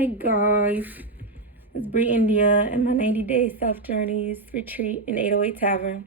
Hey guys, it's BreiEndia and my 90-day self-journeys retreat in 808 Tavern.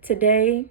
Today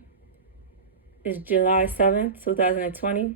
is July 7th, 2020.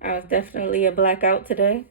I was definitely a blackout today.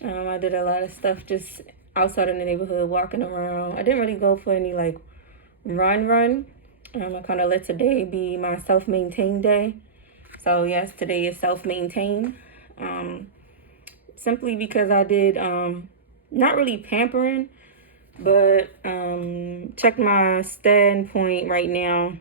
I did a lot of stuff just outside in the neighborhood, walking around. I didn't really go for any run. I kind of let today be my self-maintain day. So yes, today is self-maintain. Simply because I did not really pampering, but check my standpoint right now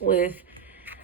with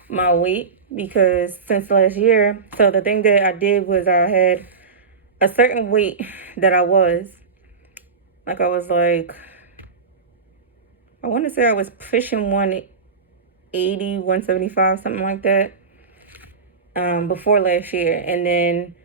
my weight, because since last year, so the thing that I did was I had a certain weight that I was like, I want to say I was pushing 180, 175, something like that, before last year, and then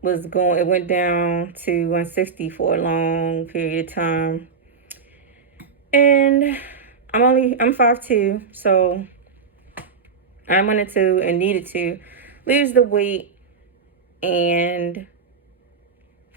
it went down to 160 for a long period of time. And I'm 5'2", so I wanted to and needed to lose the weight. And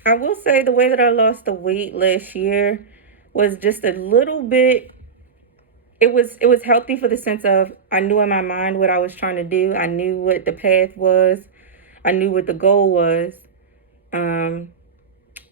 I will say the way that I lost the weight last year was just a little bit, it was healthy, for the sense of I knew in my mind what I was trying to do. I knew what the path was. I knew what the goal was.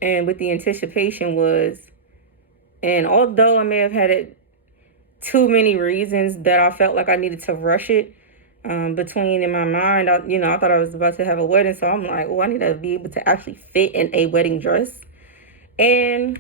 And what the anticipation was. And although I may have had too many reasons that I felt like I needed to rush it, between in my mind, I thought I was about to have a wedding. So I'm like, I need to be able to actually fit in a wedding dress. And,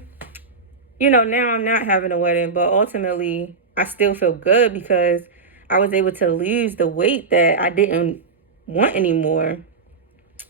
now I'm not having a wedding, but ultimately I still feel good because I was able to lose the weight that I didn't want anymore.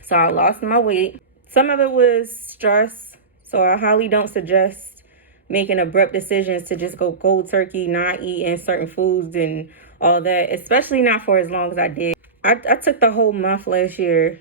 So I lost my weight. Some of it was stress, so I highly don't suggest making abrupt decisions to just go cold turkey, not eating certain foods and all that, especially not for as long as I did. I took the whole month last year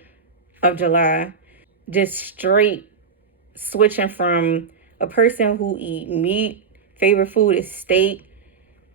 of July just straight switching from a person who eat meat, favorite food is steak,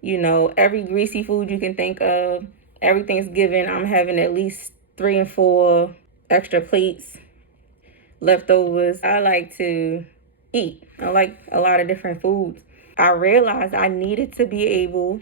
every greasy food you can think of. Every Thanksgiving, I'm having at least 3 and 4 extra plates, leftovers. I like to eat. I like a lot of different foods. I realized I needed to be able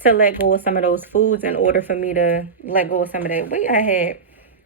to let go of some of those foods in order for me to let go of some of that weight I had.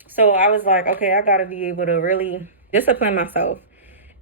So I was like, okay, I got to be able to really discipline myself.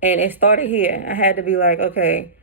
And it started here. I had to be like, okay,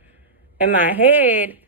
in my head,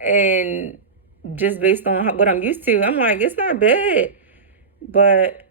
and just based on what I'm used to, I'm like, it's not bad. But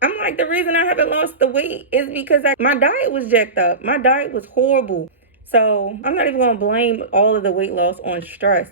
I'm like, the reason I haven't lost the weight is because my diet was jacked up. My diet was horrible. So I'm not even going to blame all of the weight loss on stress.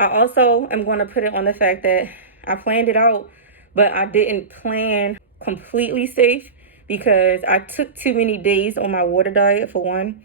I also am going to put it on the fact that I planned it out, but I didn't plan completely safe because I took too many days on my water diet, for one.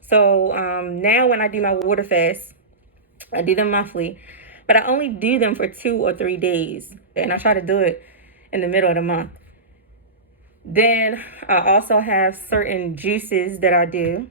So now when I do my water fast, I do them monthly, but I only do them for 2 or 3 days. And I try to do it in the middle of the month. Then I also have certain juices that I do.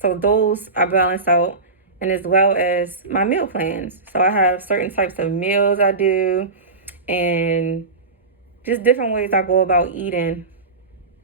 So those I balance out, and as well as my meal plans. So I have certain types of meals I do, and just different ways I go about eating.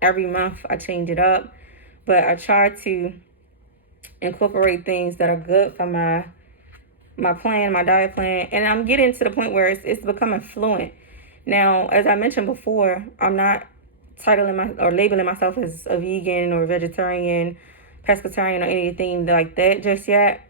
Every month I change it up, but I try to incorporate things that are good for my plan, my diet plan. And I'm getting to the point where it's becoming fluent. Now, as I mentioned before, I'm not labeling myself as a vegan or vegetarian, pescatarian, or anything like that just yet.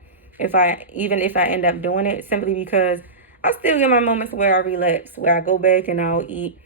Even if I end up doing it, simply because I still get my moments where I relax, where I go back and I'll eat,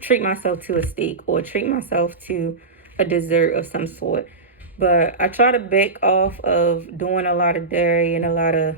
treat myself to a steak or treat myself to a dessert of some sort. But I try to back off of doing a lot of dairy and a lot of,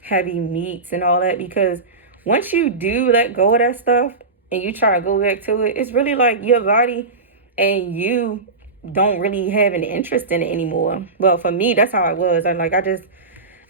heavy meats and all that, because once you do let go of that stuff and you try to go back to it, it's really like your body and you don't really have an interest in it anymore. Well, for me, that's how I was. I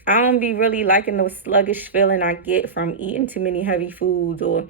don't be really liking the sluggish feeling I get from eating too many heavy foods, or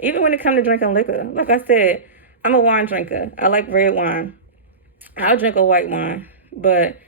even when it comes to drinking liquor. Like I said, I'm a wine drinker. I like red wine. I'll drink a white wine. But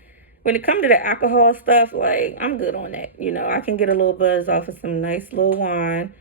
when it comes to the alcohol stuff, I'm good on that. I can get a little buzz off of some nice little wine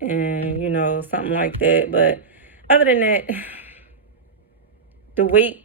and, something like that. But other than that, the weight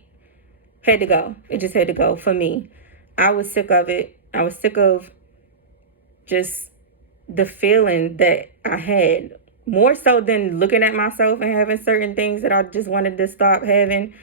had to go. It just had to go for me. I was sick of it. I was sick of just the feeling that I had, more so than looking at myself and having certain things that I just wanted to stop having.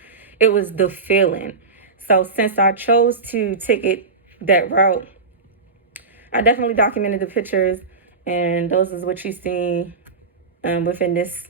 It was the feeling. So since I chose to take it that route, I definitely documented the pictures, and those is what you see within this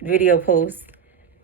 video post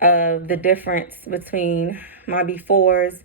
of the difference between my befores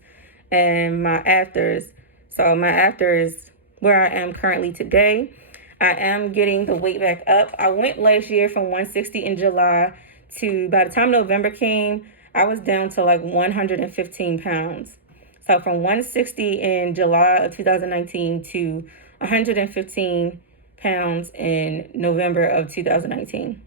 and my afters. So my after is where I am currently today. I am getting the weight back up. I went last year from 160 in July to, by the time November came, I was down to like 115 pounds. So from 160 in July of 2019 to 115 pounds in November of 2019.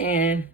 And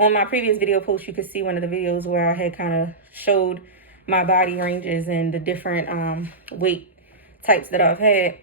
on my previous video post, you could see one of the videos where I had kind of showed my body ranges and the different weight types that I've had.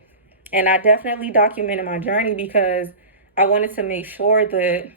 And I definitely documented my journey because I wanted to make sure that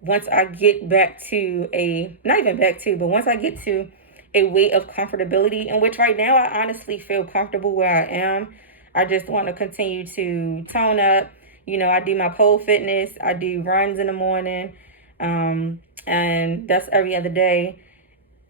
once I get back to once I get to a weight of comfortability, in which right now I honestly feel comfortable where I am. I just want to continue to tone up. You know, I do my pole fitness. I do runs in the morning. And that's every other day.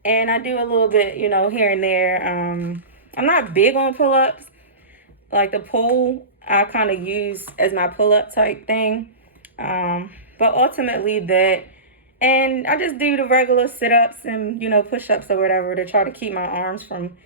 And I do a little bit, you know, here and there. I'm not big on pull-ups. Like the pole, I kind of use as my pull-up type thing. But ultimately that, and I just do the regular sit-ups and, you know, push-ups or whatever to try to keep my arms from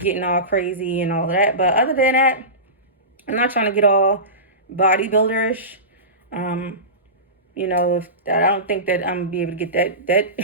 getting all crazy and all that. But other than that, I'm not trying to get all bodybuilderish. You know, I don't think that I'm gonna be able to get that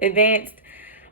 advanced.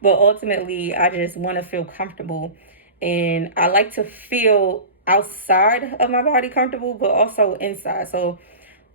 But ultimately, I just want to feel comfortable. And I like to feel outside of my body comfortable, but also inside. So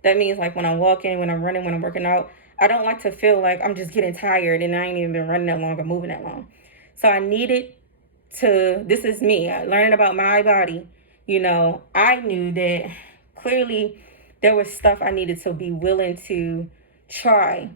that means like when I'm walking, when I'm running, when I'm working out, I don't like to feel like I'm just getting tired and I ain't even been running that long or moving that long. So I needed to, this is me, learning about my body. You know, I knew that clearly there was stuff I needed to be willing to try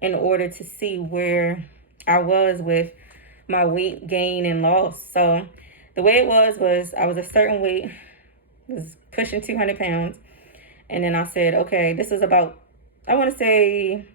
in order to see where I was with my weight gain and loss. So the way it was I was a certain weight, was pushing 200 pounds. And then I said, okay, this is about, I want to say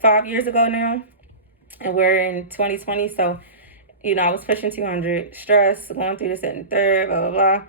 5 years ago now. And we're in 2020. So, you know, I was pushing 200, stress, going through this and third, blah, blah, blah.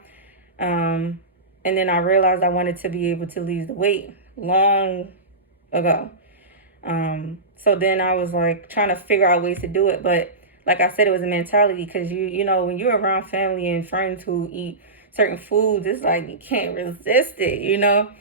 And then I realized I wanted to be able to lose the weight long ago. So then I was like trying to figure out ways to do it. But like I said, it was a mentality because you know, when you're around family and friends who eat certain foods, it's like you can't resist it, you know?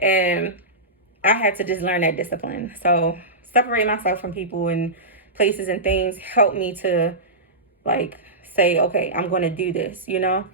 And I had to just learn that discipline. So separate myself from people and places and things helped me to like say, okay, I'm going to do this, you know?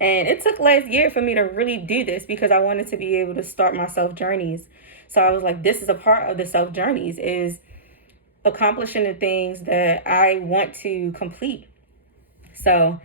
And it took last year for me to really do this because I wanted to be able to start my SELFJOURNEYS. So I was like, this is a part of the SELFJOURNEYS, is accomplishing the things that I want to complete. So,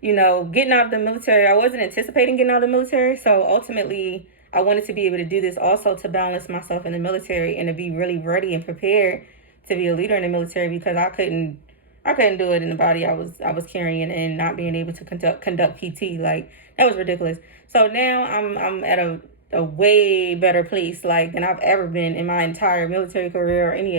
you know, getting out of the military, I wasn't anticipating getting out of the military. So ultimately, I wanted to be able to do this also to balance myself in the military and to be really ready and prepared to be a leader in the military, because I couldn't do it in the body I was carrying and not being able to conduct PT. Like, that was ridiculous. So now I'm at a way better place like than I've ever been in my entire military career or any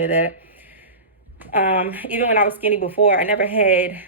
of that. Even when I was skinny before, I never had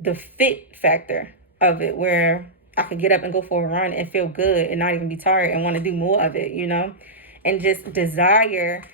the fit factor of it where I could get up and go for a run and feel good and not even be tired and want to do more of it, you know, and just desire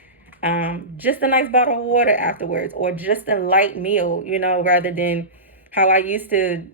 just a nice bottle of water afterwards, or just a light meal, you know, rather than how I used to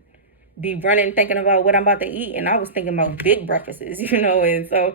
be running thinking about what I'm about to eat, and I was thinking about big breakfasts, you know. And so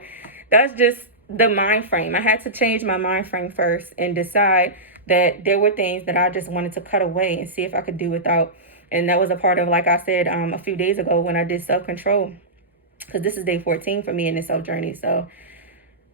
that's just the mind frame. I had to change my mind frame first and decide that there were things that I just wanted to cut away and see if I could do without. And that was a part of, like I said, a few days ago when I did self-control, because this is day 14 for me in this self-journey. So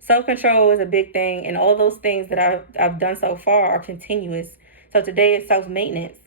self-control is a big thing, and all those things that I've done so far are continuous. So today is self-maintenance.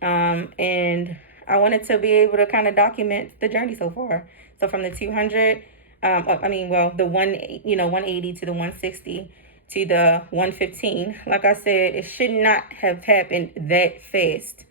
And I wanted to be able to kind of document the journey so far. So from the 200, the 180 to the 160, to the 115. Like I said, it should not have happened that fast.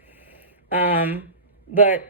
But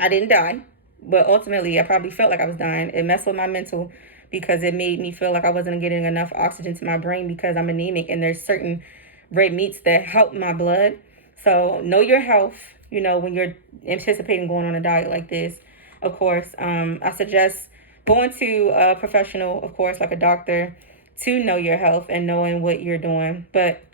I didn't die. But ultimately, I probably felt like I was dying. It messed with my mental because it made me feel like I wasn't getting enough oxygen to my brain because I'm anemic and there's certain red meats that help my blood. So know your health, when you're anticipating going on a diet like this. Of course, I suggest going to a professional, of course, like a doctor, to know your health and knowing what you're doing. But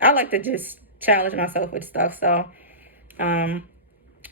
I like to just challenge myself with stuff. So, and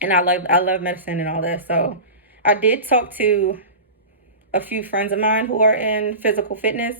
I love medicine and all that. So I did talk to a few friends of mine who are in physical fitness,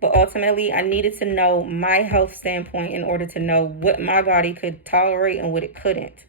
but ultimately I needed to know my health standpoint in order to know what my body could tolerate and what it couldn't.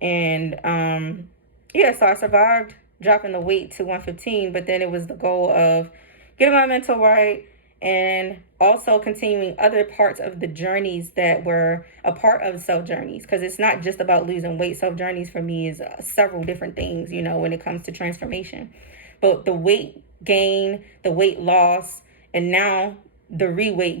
And so I survived dropping the weight to 115, but then it was the goal of getting my mental right and also continuing other parts of the journeys that were a part of SELFJOURNEYS, because it's not just about losing weight. SELFJOURNEYS for me is several different things, when it comes to transformation. But the weight gain, the weight loss, and now the re-weight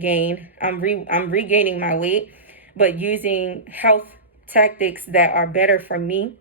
gain, I'm regaining my weight, but using health tactics that are better for me,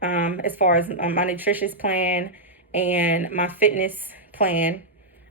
as far as my nutritious plan and my fitness plan.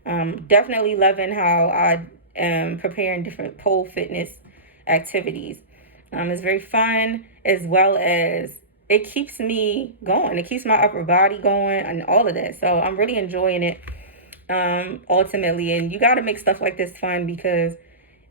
Definitely loving how I am preparing different pole fitness activities. It's very fun, as well as it keeps me going. It keeps my upper body going and all of that. So I'm really enjoying it, ultimately. And you got to make stuff like this fun, because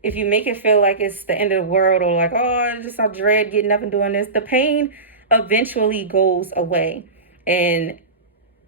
if you make it feel like it's the end of the world, or like, oh, I dread getting up and doing this, the pain eventually goes away and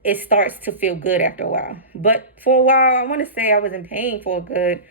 it starts to feel good after a while. But for a while, I want to say I was in pain for a good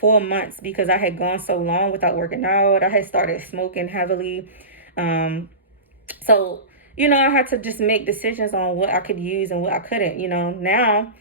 4 months because I had gone so long without working out. I had started smoking heavily. So, I had to just make decisions on what I could use and what I couldn't. Now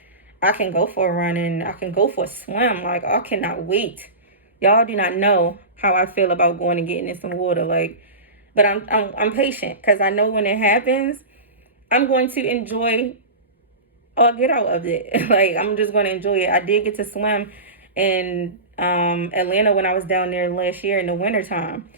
I can go for a run and I can go for a swim. Like, I cannot wait. Y'all do not know how I feel about going and getting in some water. But I'm patient, because I know when it happens, I'm going to enjoy or get out of it. Like, I'm just going to enjoy it. I did get to swim in Atlanta when I was down there last year in the wintertime.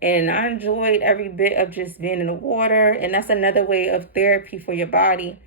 And I enjoyed every bit of just being in the water. And that's another way of therapy for your body.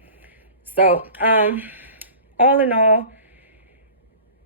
So, all in all,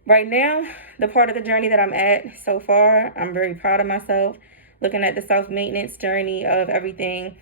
right now, the part of the journey that I'm at so far, I'm very proud of myself. Looking at the self-maintenance journey of everything.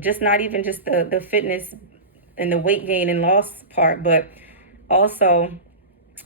Just not even just the fitness and the weight gain and loss part, but also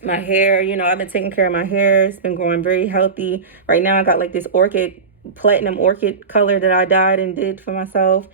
my hair. I've been taking care of my hair. It's been growing very healthy. Right now, I got like this platinum orchid color that I dyed and did for myself.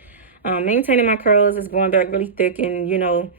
Maintaining my curls is going back really thick, and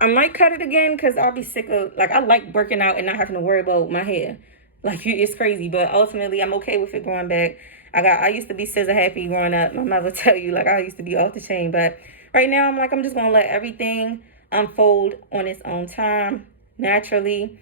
I might cut it again because I'll be sick of, I like working out and not having to worry about my hair. It's crazy, but ultimately I'm okay with it growing back. I used to be scissor happy growing up. My mother tell you, I used to be off the chain, but right now I'm just going to let everything unfold on its own time, naturally,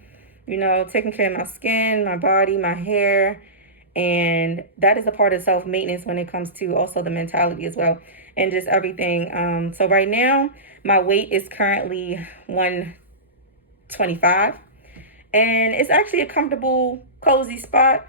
taking care of my skin, my body, my hair. And that is a part of self-maintenance when it comes to also the mentality as well, and just everything. So right now, my weight is currently 125, and it's actually a comfortable, cozy spot.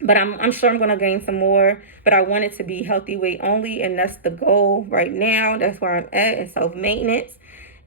But I'm sure I'm going to gain some more, but I want it to be healthy weight only, and that's the goal right now. That's where I'm at in self-maintenance.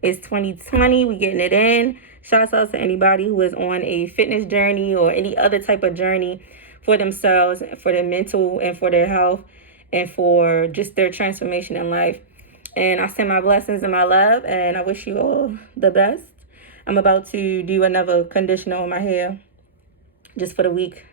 It's 2020. We getting it in. Shouts out to anybody who is on a fitness journey or any other type of journey for themselves, for their mental and for their health, and for just their transformation in life. And I send my blessings and my love, and I wish you all the best. I'm about to do another conditioner on my hair just for the week,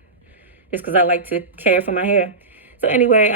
just because I like to care for my hair. So anyway,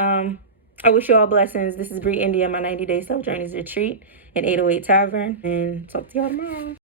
I wish you all blessings. This is BreiEndia, my 90-day SELFJOURNEYS retreat in 808 Tavern, and talk to y'all tomorrow.